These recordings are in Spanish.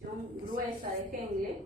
gruesa de Henle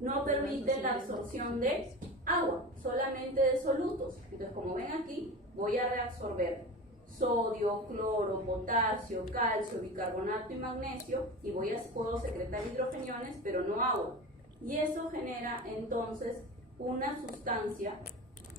no permite la absorción de agua, solamente de solutos. Entonces, como ven aquí, voy a reabsorber sodio, cloro, potasio, calcio, bicarbonato y magnesio y puedo secretar hidrogeniones, pero no agua. Y eso genera entonces una sustancia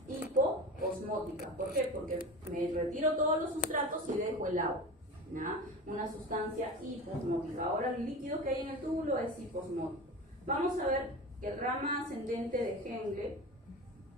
hipoosmótica. ¿Por qué? Porque me retiro todos los sustratos y dejo el agua, ¿no? Una sustancia hipoosmótica. Ahora el líquido que hay en el túbulo es hipoosmótico. Vamos a ver que el rama ascendente de Henle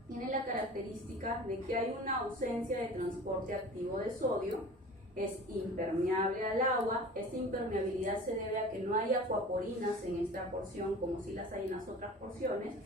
tiene la característica de que hay una ausencia de transporte activo de sodio, es impermeable al agua. Esta impermeabilidad se debe a que no hay acuaporinas en esta porción como si las hay en las otras porciones,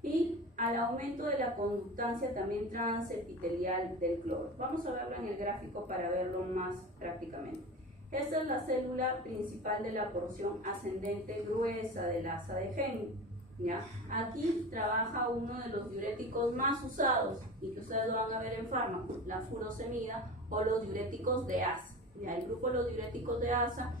y al aumento de la conductancia también transepitelial del cloro. Vamos a verlo en el gráfico para verlo más prácticamente. Esta es la célula principal de la porción ascendente gruesa del asa de Henle. ¿Ya? Aquí trabaja uno de los diuréticos más usados y que ustedes lo van a ver en fármacos, la furosemida o los diuréticos de asa. ¿Ya? El grupo de los diuréticos de asa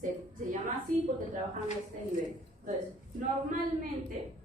se llama así porque trabajan a este nivel. Entonces, normalmente,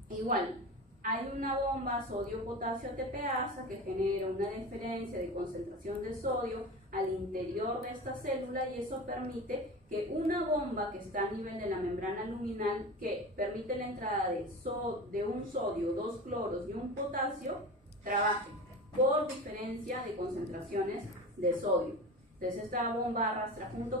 igual, hay una bomba sodio-potasio ATP-asa que genera una diferencia de concentración de sodio al interior de esta célula, y eso permite que una bomba que está a nivel de la membrana luminal, que permite la entrada de un sodio, dos cloros y un potasio, trabaje por diferencia de concentraciones de sodio. Entonces esta bomba arrastra junto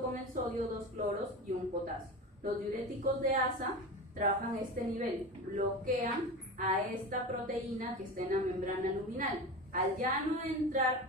con el sodio dos cloros y un potasio. Los diuréticos de asa trabajan a este nivel, bloquean a esta proteína que está en la membrana luminal. Al ya no entrar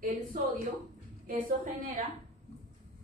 el sodio, eso genera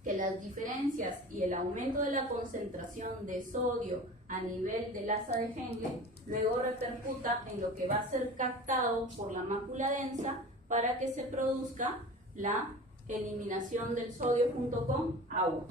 que las diferencias y el aumento de la concentración de sodio a nivel del asa de Henle luego repercuta en lo que va a ser captado por la mácula densa para que se produzca la eliminación del sodio junto con agua.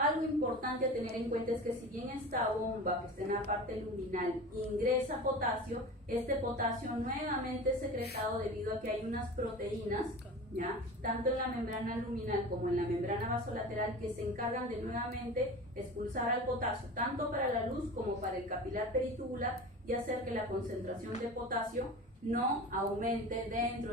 Algo importante a tener en cuenta es que si bien esta bomba que está en la parte luminal ingresa potasio, este potasio nuevamente es secretado debido a que hay unas proteínas, ¿ya?, tanto en la membrana luminal como en la membrana vasolateral, que se encargan de nuevamente expulsar al potasio, tanto para la luz como para el capilar peritubular, y hacer que la concentración de potasio no aumente dentro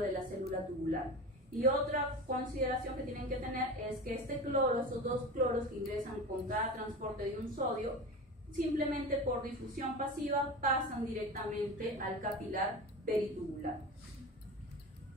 de la célula tubular. Y otra consideración que tienen que tener es que este cloro, esos dos cloros que ingresan con cada transporte de un sodio, simplemente por difusión pasiva pasan directamente al capilar peritubular.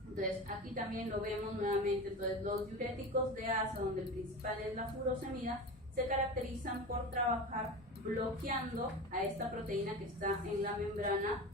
Entonces aquí también lo vemos nuevamente. Entonces los diuréticos de asa, donde el principal es la furosemida, se caracterizan por trabajar bloqueando a esta proteína que está en la membrana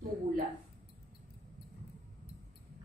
tubular.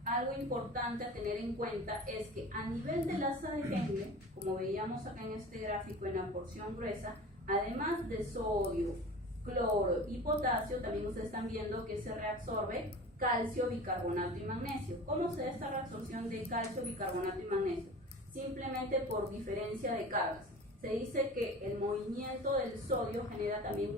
Algo importante a tener en cuenta es que a nivel del asa de Henle, como veíamos acá en este gráfico en la porción gruesa, además de sodio, cloro y potasio, también ustedes están viendo que se reabsorbe calcio, bicarbonato y magnesio. ¿Cómo se da esta reabsorción de calcio, bicarbonato y magnesio? Simplemente por diferencia de cargas. Se dice que el movimiento del sodio genera también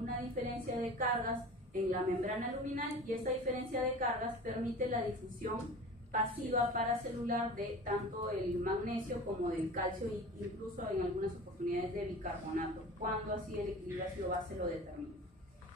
una diferencia de cargas en la membrana luminal, y esta diferencia de cargas permite la difusión pasiva paracelular de tanto el magnesio como del calcio, e incluso en algunas oportunidades de bicarbonato, cuando así el equilibrio ácido-base lo determina.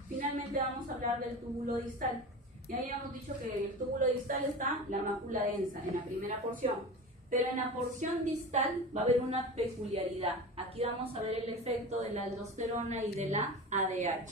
Finalmente vamos a hablar del túbulo distal. Ya habíamos dicho que en el túbulo distal está la mácula densa en la primera porción, pero en la porción distal va a haber una peculiaridad. Aquí vamos a ver el efecto de la aldosterona y de la ADH.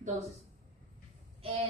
Entonces,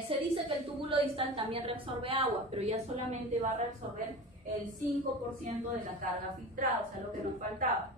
se dice que el túbulo distal también reabsorbe agua, pero ya solamente va a reabsorber el 5% de la carga filtrada, o sea, lo que nos faltaba.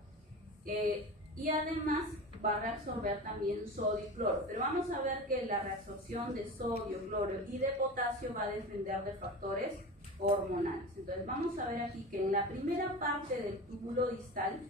Y además va a reabsorber también sodio y cloro. Pero vamos a ver que la reabsorción de sodio, cloro y de potasio va a depender de factores hormonales. Entonces vamos a ver aquí que en la primera parte del túbulo distal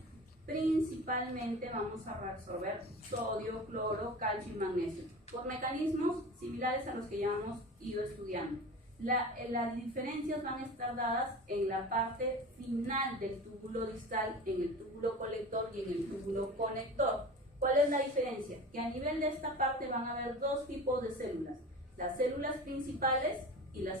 principalmente vamos a reabsorber sodio, cloro, calcio y magnesio, por mecanismos similares a los que ya hemos ido estudiando. Las diferencias van a estar dadas en la parte final del túbulo distal, en el túbulo colector y en el túbulo conector. ¿Cuál es la diferencia? Que a nivel de esta parte van a haber dos tipos de células: las células principales y las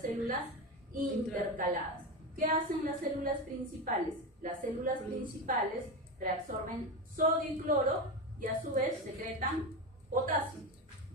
células intercaladas. ¿Qué hacen las células principales? Las células principales reabsorben sodio y cloro y a su vez secretan potasio,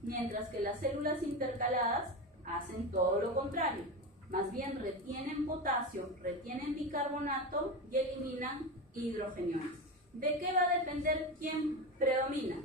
mientras que las células intercaladas hacen todo lo contrario. Más bien retienen potasio, retienen bicarbonato y eliminan hidrogeniones. ¿De qué va a depender quién predomina?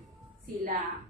Si la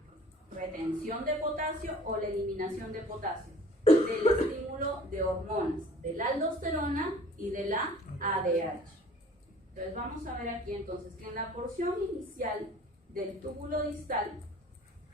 retención de potasio o la eliminación de potasio. Del estímulo de hormonas, de la aldosterona y de la ADH. Entonces vamos a ver aquí entonces que en la porción inicial del túbulo distal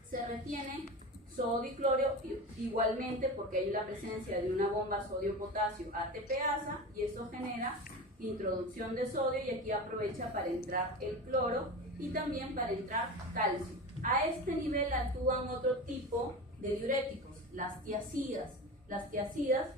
se retiene sodio y cloro igualmente porque hay la presencia de una bomba sodio-potasio ATPasa y eso genera introducción de sodio y aquí aprovecha para entrar el cloro y también para entrar calcio. A este nivel actúan otro tipo de diuréticos, las tiacidas. Las tiacidas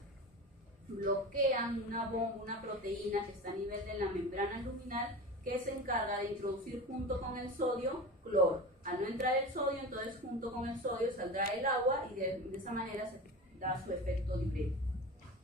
bloquean una proteína que está a nivel de la membrana luminal que se encarga de introducir junto con el sodio cloro. Al no entrar el sodio, entonces junto con el sodio saldrá el agua y de esa manera se da su efecto diurético.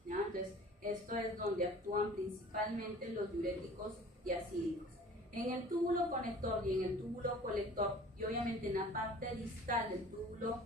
¿Ya? Entonces, esto es donde actúan principalmente los diuréticos tiacídicos. En el túbulo conector y en el túbulo colector, y obviamente en la parte distal del túbulo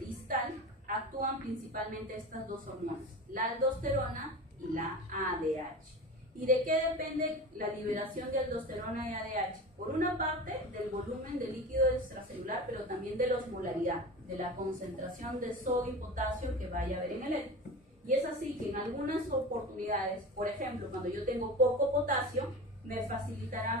distal, actúan principalmente estas dos hormonas, la aldosterona y la ADH. ¿Y de qué depende la liberación de aldosterona y ADH? Por una parte, del volumen de líquido extracelular, pero también de la osmolaridad, de la concentración de sodio y potasio que vaya a haber en el éter. Y es así que en algunas oportunidades, por ejemplo, cuando yo tengo poco potasio, me facilitará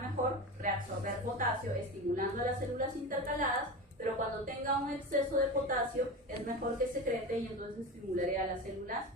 mejor reabsorber potasio, estimulando a las células intercaladas, pero cuando tenga un exceso de potasio, es mejor que secrete y entonces estimularé a las células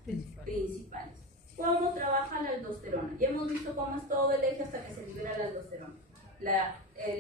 principales. ¿Cómo trabaja la aldosterona? Ya hemos visto cómo es todo el eje hasta que se libera la aldosterona. La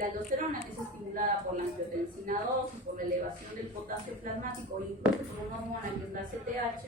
aldosterona, que es estimulada por la angiotensina 2 y por la elevación del potasio plasmático, incluso por una hormona que es la CTH,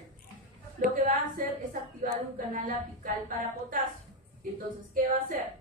lo que va a hacer es activar un canal apical para potasio. Entonces, ¿qué va a hacer?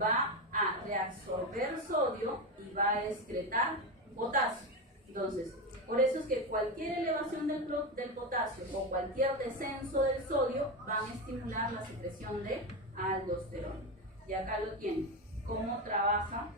Va a reabsorber sodio y va a excretar potasio. Entonces, por eso es que cualquier elevación del potasio o cualquier descenso del sodio van a estimular la secreción de aldosterona. Y acá lo tienen. ¿Cómo trabaja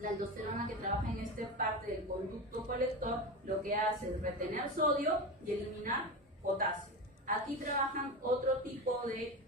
la aldosterona que trabaja en esta parte del conducto colector? Lo que hace es retener sodio y eliminar potasio. Aquí trabajan otro tipo de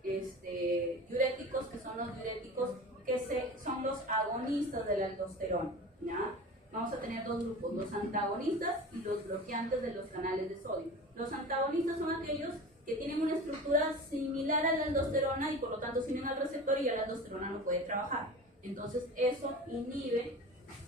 diuréticos, que son los diuréticos que son los agonistas de la aldosterona. ¿Ya? Vamos a tener dos grupos, los antagonistas y los bloqueantes de los canales de sodio. Los antagonistas son aquellos que tienen una estructura similar a la aldosterona y por lo tanto se unen al receptor y ya la aldosterona no puede trabajar. Entonces eso inhibe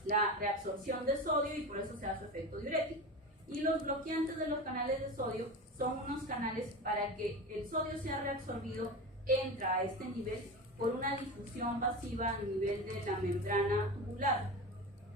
la reabsorción de sodio y por eso se da su efecto diurético. Y los bloqueantes de los canales de sodio son unos canales para que el sodio sea reabsorbido, entra a este nivel por una difusión pasiva a nivel de la membrana tubular.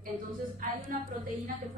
Entonces hay una proteína que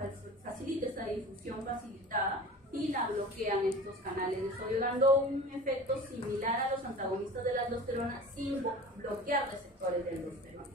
facilita esta difusión facilitada y la bloquean estos canales de sodio, dando un efecto similar a los antagonistas de la aldosterona sin bloquear receptores de aldosterona.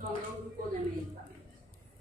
Son dos grupos de medicamentos.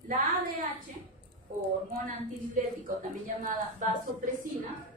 La ADH, o hormona antidiurética, también llamada vasopresina,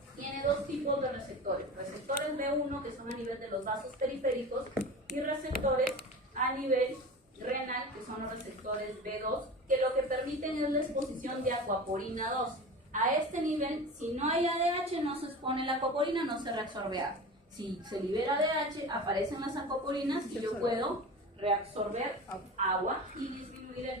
tiene dos tipos de receptores. Receptores B1, que son a nivel de los vasos periféricos, y receptores a nivel renal, que son los receptores B2, que lo que permiten es la exposición de aquaporina 2. A este nivel, si no hay ADH, no se expone la aquaporina, no se reabsorbe agua. Si se libera ADH, aparecen las aquaporinas y yo puedo reabsorber agua y disminuir el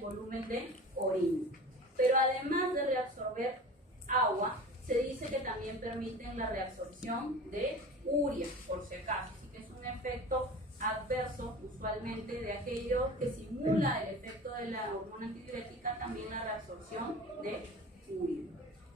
volumen de orina. Pero además de reabsorber agua, se dice que también permiten la reabsorción de urea, por si acaso. Así que es un efecto adverso usualmente de aquello que simula el efecto de la hormona antidiurética, también la reabsorción de urea.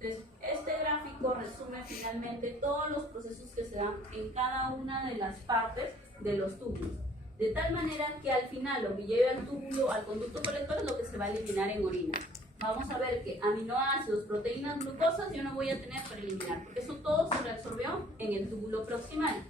Entonces, este gráfico resume finalmente todos los procesos que se dan en cada una de las partes de los túbulos. De tal manera que al final lo que lleve al túbulo, al conducto colector, es lo que se va a eliminar en orina. Vamos a ver que aminoácidos, proteínas, glucosas yo no voy a tener para eliminar, porque eso todo se reabsorbió en el túbulo proximal.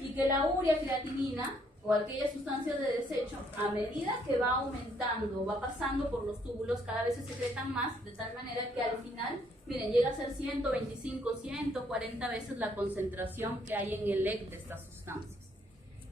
Y que la urea, creatinina o aquellas sustancias de desecho, a medida que va aumentando, va pasando por los túbulos, cada vez se secretan más, de tal manera que al final, miren, llega a ser 125, 140 veces la concentración que hay en el EC de estas sustancias.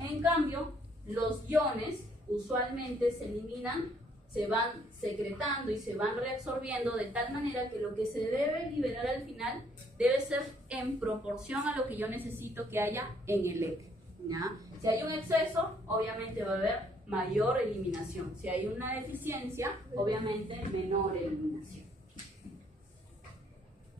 En cambio, los iones usualmente se eliminan se van secretando y se van reabsorbiendo de tal manera que lo que se debe liberar al final debe ser en proporción a lo que yo necesito que haya en el eje, ¿ya? Si hay un exceso, obviamente va a haber mayor eliminación. Si hay una deficiencia, obviamente menor eliminación.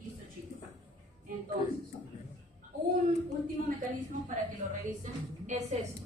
Listo, chicos. Entonces, un último mecanismo para que lo revisen es esto,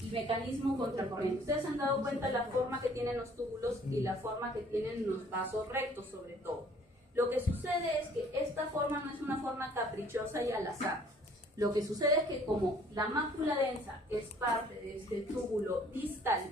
el mecanismo contracorriente. Ustedes se han dado cuenta de la forma que tienen los túbulos y la forma que tienen los vasos rectos, sobre todo. Lo que sucede es que esta forma no es una forma caprichosa y al azar. Lo que sucede es que como la mácula densa es parte de este túbulo distal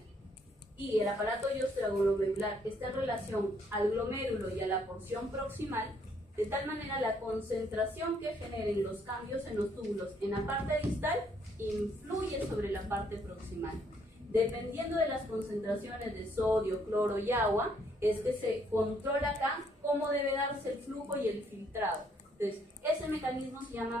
y el aparato iostroglomerular está en relación al glomérulo y a la porción proximal, de tal manera la concentración que generen los cambios en los túbulos en la parte distal influye sobre la parte proximal. Dependiendo de las concentraciones de sodio, cloro y agua, es que se controla acá cómo debe darse el flujo y el filtrado. Entonces, ese mecanismo se llama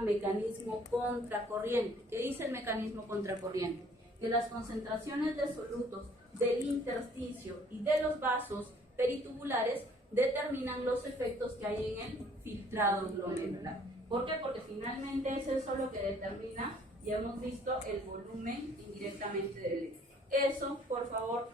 mecanismo contracorriente. ¿Qué dice el mecanismo contracorriente? Que las concentraciones de solutos del intersticio y de los vasos peritubulares determinan los efectos que hay en el filtrado glomerular. ¿Por qué? Porque finalmente es eso lo que determina, ya hemos visto, el volumen indirectamente del eje. Eso, por favor,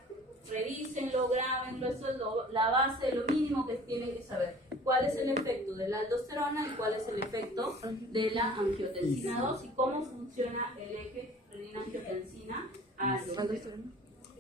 revísenlo, grábenlo, eso es la base, lo mínimo que tienen que saber. ¿Cuál es el efecto de la aldosterona y cuál es el efecto de la angiotensina 2 y cómo funciona el eje renina-angiotensina?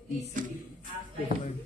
Listo. Hasta ahí.